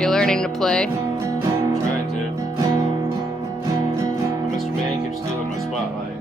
You learning to play? Trying to. Mr. Man keeps stealing my spotlight.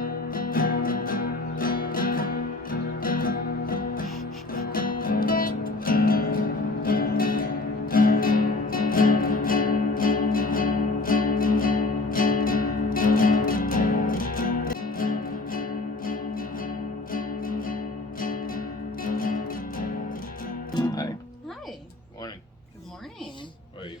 Hi. Hi. Morning. Good morning. How are you?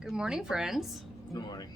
Good morning, friends. Good morning.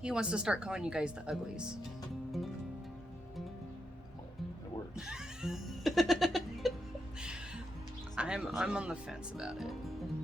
He wants to start calling you guys the uglies. It works. I'm on the fence about it.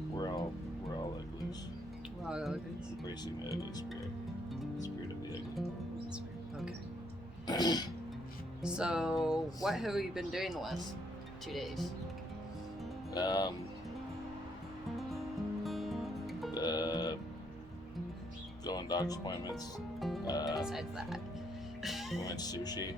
We're all uglies. We're all uglies. Embracing the ugly spirit. The spirit of the ugly. Okay. So, what have you been doing the last 2 days? Going doctor's appointments. Besides that. Went to sushi.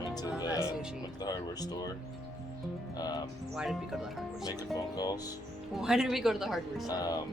Went to Sushi. the hardware store. Why did we go to the hardware store? Making phone calls. Why did we go to the hardware store?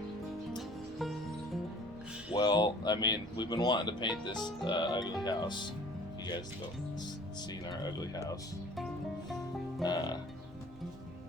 Well, I mean, we've been wanting to paint this ugly house. If you guys don't seen our ugly house,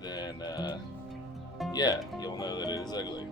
then yeah, you'll know that it is ugly,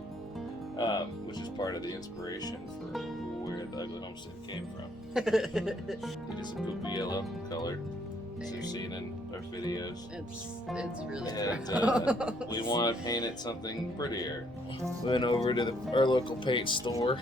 which is part of the inspiration for where the ugly homestead came from. It is a poopy yellow color, as you've seen in our videos. It's really And we want to paint it something prettier. We went over to our local paint store.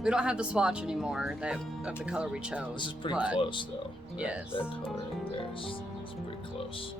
We don't have the swatch anymore of the color we chose. This is pretty but close, though. Yes. That color in there is pretty close.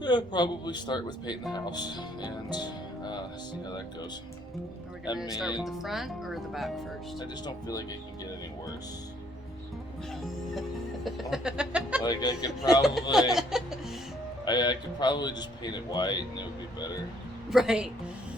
Yeah, probably start with painting the house and see how that goes. Are we going to start with the front or the back first? I just don't feel like it can get any worse. Like I could probably just paint it white and it would be better. Right.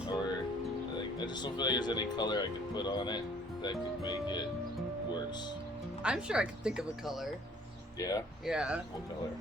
Or like, I just don't feel like there's any color I could put on it that could make it worse. I'm sure I could think of a color. Yeah? Yeah. What color?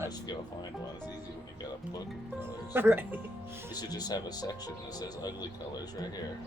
I just gotta find one. It's easy when you got a book of colors. Right. You should just have a section that says ugly colors right here.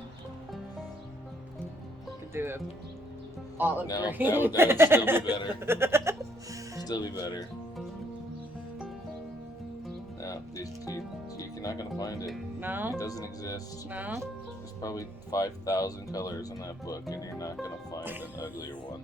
Could do a olive No, green. that would still be better. Still be better. No, you're not gonna find it. It No? doesn't exist. No? There's probably 5,000 colors in that book, and you're not gonna find an uglier one.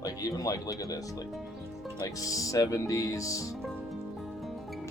Like even like look at this, like 70s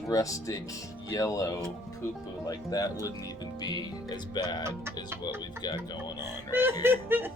rustic yellow poo-poo. Like that wouldn't even be as bad as what we've got going on right here.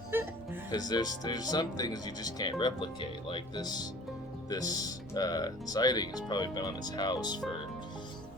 Because there's some things you just can't replicate. Like this siding has probably been on this house for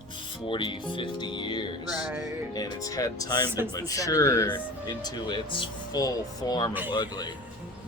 40, 50 years. Right. And it's had time Since to the mature 70s. into its full form of ugly.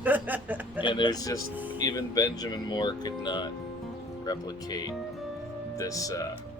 And there's just, even Benjamin Moore could not replicate this,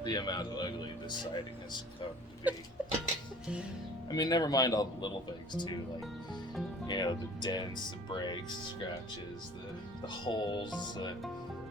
the amount of ugly this siding has come to be. I mean, never mind all the little things too, like, you know, the dents, the breaks, the scratches, the holes,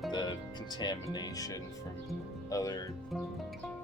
the contamination from other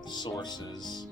sources.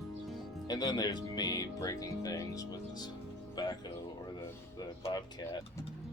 And then there's me breaking things with this backhoe or the bobcat.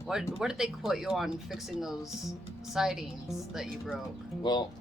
What did they quote you on fixing those sidings that you broke? Well,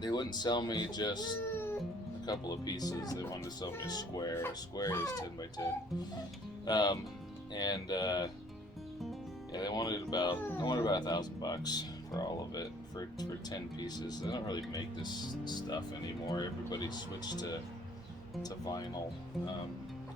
they wouldn't sell me just a couple of pieces. They wanted to sell me a square. A square is 10 by 10. Yeah, they wanted about $1,000 for all of it for 10 pieces. They don't really make this stuff anymore. Everybody switched to vinyl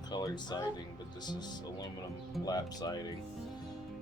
colored siding, but this is aluminum lap siding.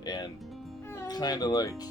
And kind of like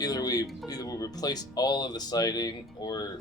either we replace all of the siding or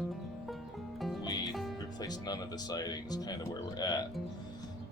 we replace none of the siding is kind of where we're at.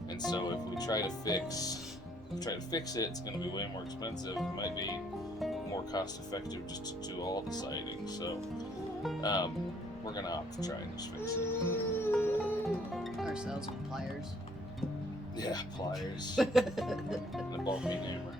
And so if we try to fix it, it's going to be way more expensive. It might be more cost effective just to do all the siding. So we're going to opt to try and just fix it. Ourselves with pliers. Yeah, pliers and a ball peen hammer.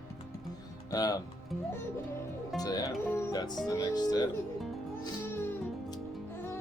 So yeah, that's the next step.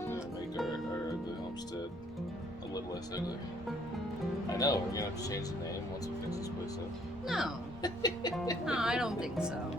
We're gonna make our less ugly. I know, we're gonna have to change the name once we fix this place up. No. No, I don't think so.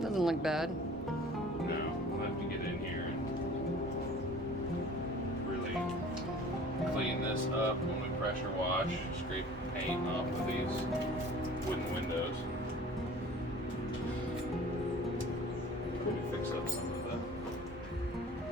Doesn't look bad. No, we'll have to get in here and really clean this up when we pressure wash, scrape paint off of these wooden windows. Maybe fix up some of the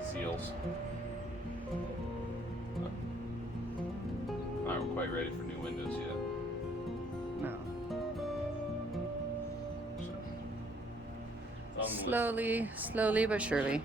seals. Not quite ready for new windows yet. No. So, it's on the list. Slowly but surely.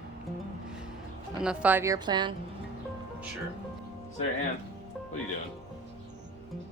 On the 5-year plan. Sure. Sarah Ann, what are you doing?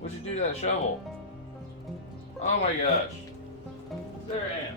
What'd you do to that shovel? Oh my gosh. Sarah Ann.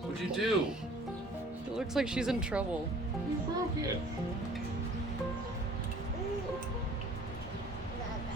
What'd you do? It looks like she's in trouble. You broke it.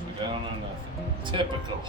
Like I don't know nothing. Typical.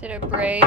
Did it break?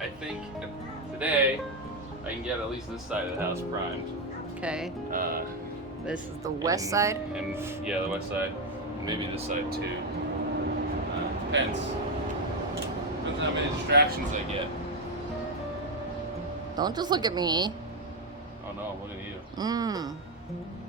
I think today I can get at least this side of the house primed. Okay. Uh, This is the west side? And yeah, the west side. Maybe this side too. Depends. Depends on how many distractions I get. Don't just look at me. Oh no, I'm looking at you. Mmm.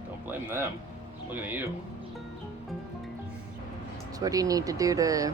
Don't blame them. I'm looking at you. So what do you need to do to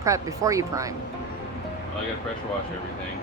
prep before you prime? Well, I gotta pressure wash everything,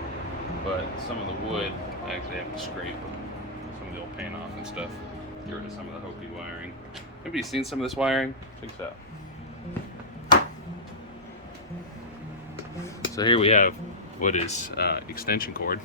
but some of the wood I actually have to scrape some of the old paint off and stuff. Get rid of some of the hokey wiring. Anybody seen some of this wiring? Check this out. So here we have what is extension cord.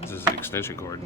This is an extension cord,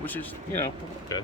which is, you know, okay.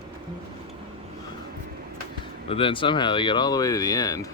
But then somehow they get all the way to the end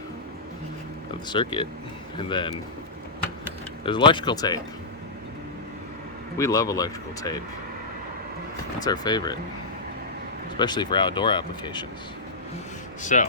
of the circuit, and then there's electrical tape. We love electrical tape. That's our favorite, especially for outdoor applications. So,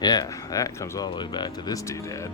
yeah, that comes all the way back to this doodad.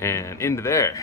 And into there.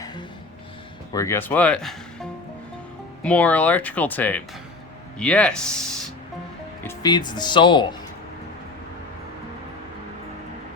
Where guess what? More electrical tape. Yes! It feeds the soul.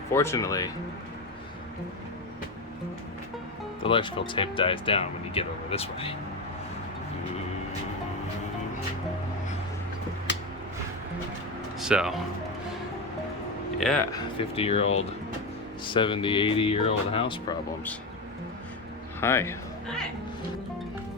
Fortunately, the electrical tape dies down when you get over this way. So, yeah, 50-year-old, 70, 80-year-old house problems. Hi. Hi.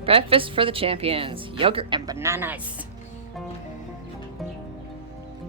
Breakfast for the champions. Yogurt and bananas.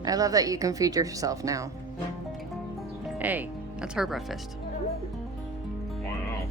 I love that you can feed yourself now. Hey, that's her breakfast. Wow.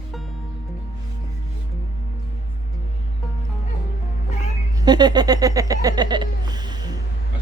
That's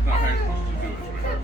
not how you're supposed to do it, sweetheart.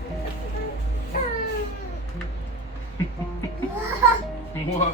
Whoa.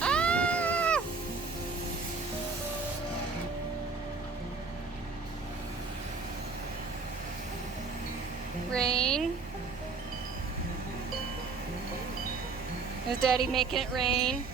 Ah! Rain. Is Daddy making it rain?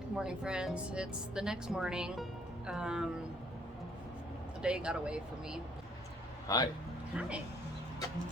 Good morning, friends. It's the next morning. The day got away from me. Hi. Hi.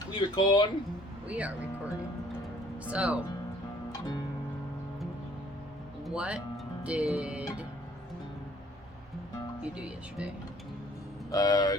We recording? We are recording. So, what did you do yesterday?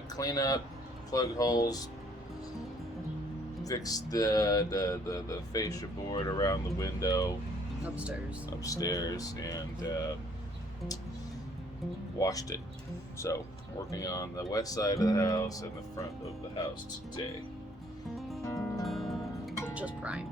Clean up, plug holes, fix the fascia board around the window upstairs, and washed it. So, working on the west side of the house and the front of the house today. just prime.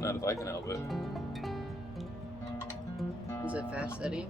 Not if I can help it. Is it fast setting?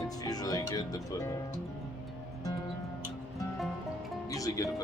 It's usually good to put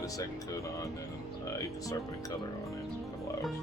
a second coat on, and you can start putting color on it in a couple hours.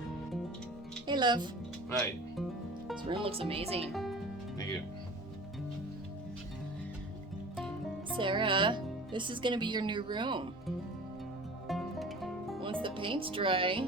Hey, love. Right. This room looks amazing. Thank you. Sarah, this is gonna be your new room. Once the paint's dry,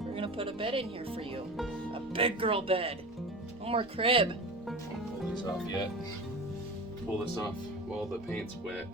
we're gonna put a bed in here for you. A big girl bed. No more crib. I won't pull this off yet. Pull this off while the paint's wet.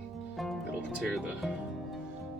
It'll tear the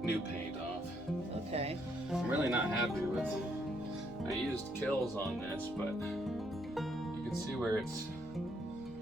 new paint off. Okay. I'm really not happy with. I used Kills on this, but you can see where it's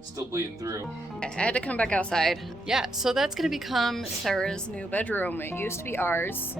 still bleeding through. I had to come back outside. Yeah, so that's gonna become Sarah's new bedroom. It used to be ours,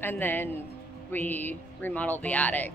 and then we remodeled the attic.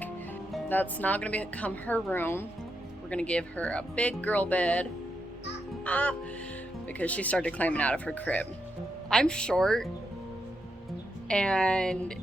That's now gonna become her room. We're gonna give her a big girl bed. Because she started climbing out of her crib. I'm short, and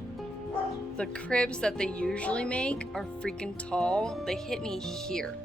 the cribs that they usually make are freaking tall. They hit me here,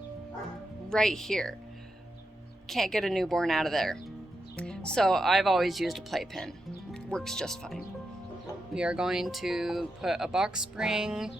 right here. Can't get a newborn out of there. So I've always used a playpen. Works just fine. We are going to put a box spring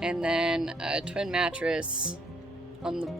and then a twin mattress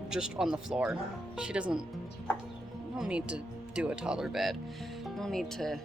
just on the floor. She don't need to do a taller bed. No need to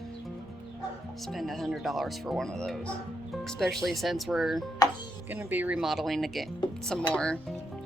spend $100 for one of those. Especially since we're gonna be remodeling again some more,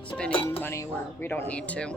spending money where we don't need to.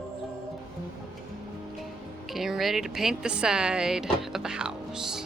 Getting ready to paint the side of the house.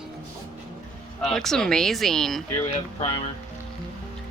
Looks amazing. Here we have a primer.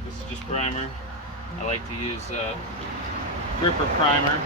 This is just primer. I like to use Gripper primer.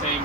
Same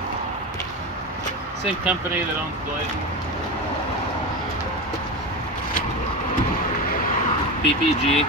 company that owns Glidden. BPG.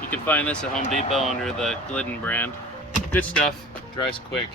You can find this at Home Depot under the Glidden brand. Good stuff. Dries quick.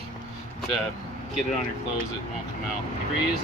To get it on your clothes, it won't come out. If you're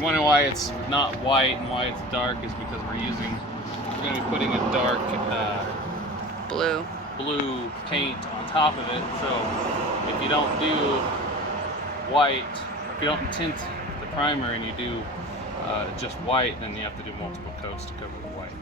wondering why it's not white and why it's dark, is because we're going to be putting a dark blue paint on top of it. So if you don't do white, if you don't tint the primer and you do just white, then you have to do multiple coats to cover the white.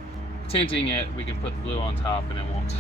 Tinting it, we can put the blue on top and it won't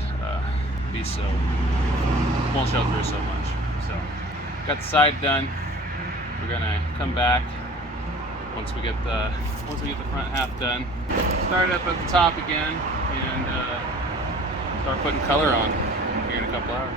won't show through so much. So got the side done. We're gonna come back once we get the front half done. Start up at the top again and start putting color on here in a couple hours.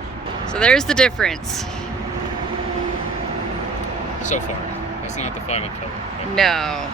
So there's the difference. So far, that's not the final color. No.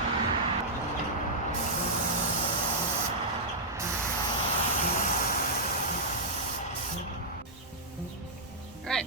Alright,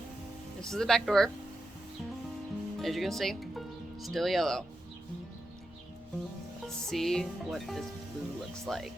this is the back door. As you can see, still yellow. Let's see what this blue looks like.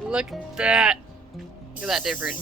Look at that. Look at that difference.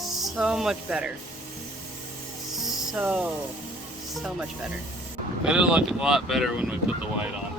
So much better. So much better. It'll look a lot better when we put the white on.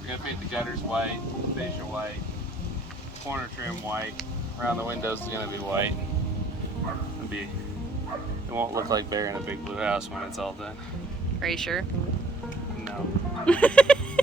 We're gonna paint the gutters white, fascia white, corner trim white. Around the windows is gonna be white. It won't look like Bear in a Big Blue House when it's all done. Are you sure? No. Definitely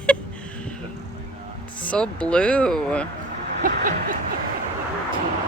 not. So blue.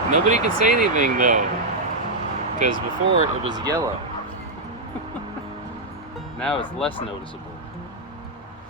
Nobody can say anything though, because before it was yellow. Now it's less noticeable.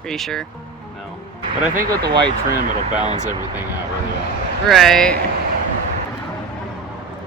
Are you sure? No. But I think with the white trim, it'll balance everything out really well. Right.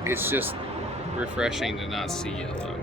It's just refreshing to not see yellow.